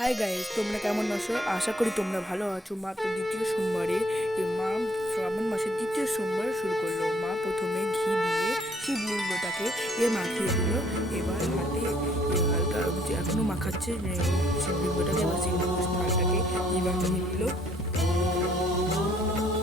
Hi guys, তোমরা কেমন আছো? আশা করি তোমরা ভালো আছো। মা তো দ্বিতীয় সোমবারে মা শ্রাবণ মাসের দ্বিতীয় সোমবার শুরু করলো। মা প্রথমে ঘি দিয়ে শিবলিঙ্গটাকে মাখিয়ে দিল। এবার হাতে হালকা এখনো মাখাচ্ছে শিবলিঙ্গটাকে। এবার শিবলিঙ্গটাকে মাখিয়ে দিল।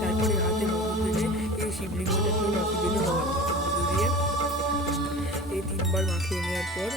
তারপরে হাতে মধু ঢেলে এই শিবলিঙ্গটাকে মাখিয়ে দিল। মধু দিয়ে এই তিনবার মাখিয়ে নেওয়ার পর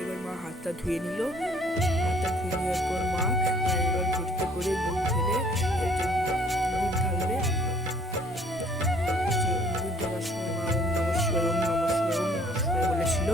এবার মা হাতটা ধুয়ে নিল। হাতটা ধুয়ে নেওয়ার পর মা এবার ঘটিতে করে দুধ ঢেলে দুধ ঢালবে। দুধ ঢালার সময় মা ওম নমঃ শিবায় ওম নমঃ শিবায় ওম নমঃ শিবায় বলেছিল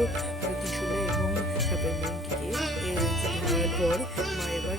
ত্রিশূলে এবং সাপের মূর্তিকে। ঢালার পর মা এবার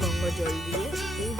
গঙ্গা জল দিয়ে এই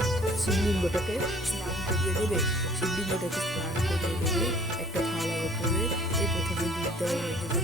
শিবলিঙ্গটাকে স্নান করিয়ে দেবে। শিবলিঙ্গটাকে স্নান করিয়ে দেবে একটা থালার উপরে। এই প্রথমে দুধ দেওয়ার মধ্যে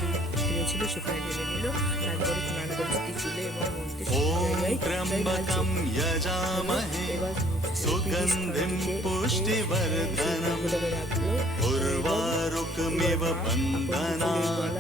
ছিল সেখানে ঢেলে নিল। তারপরে স্নান করে ত্রিশূলে এবং মন্ত্রে सुगन्धिं पुष्टिवर्धनम् उर्वारुकमिव बन्धनात्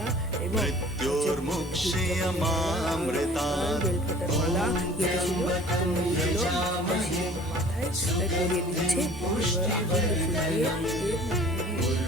मृत्योर्मुक्षीयमामृतात्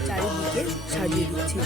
চারিদিকে সাজিয়ে দিচ্ছে।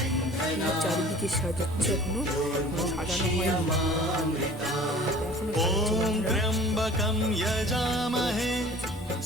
চারিদিকে সাজাচ্ছে, এখনো সাজানো হয়নি। ॐ त्र्यम्बकं यजामहे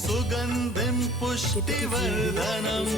सुगन्धिं पुष्टिवर्धनम्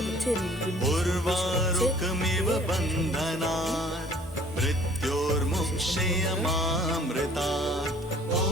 उर्वारुकमिव बन्धनात् मृत्योर्मुक्षीयमामृतात् ॐ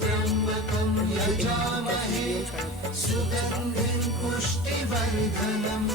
त्र्यम्बकं यजामहे सुगन्धिं पुष्टिवर्धनम्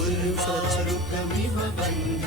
उर्वारुकमिव बन्धनात्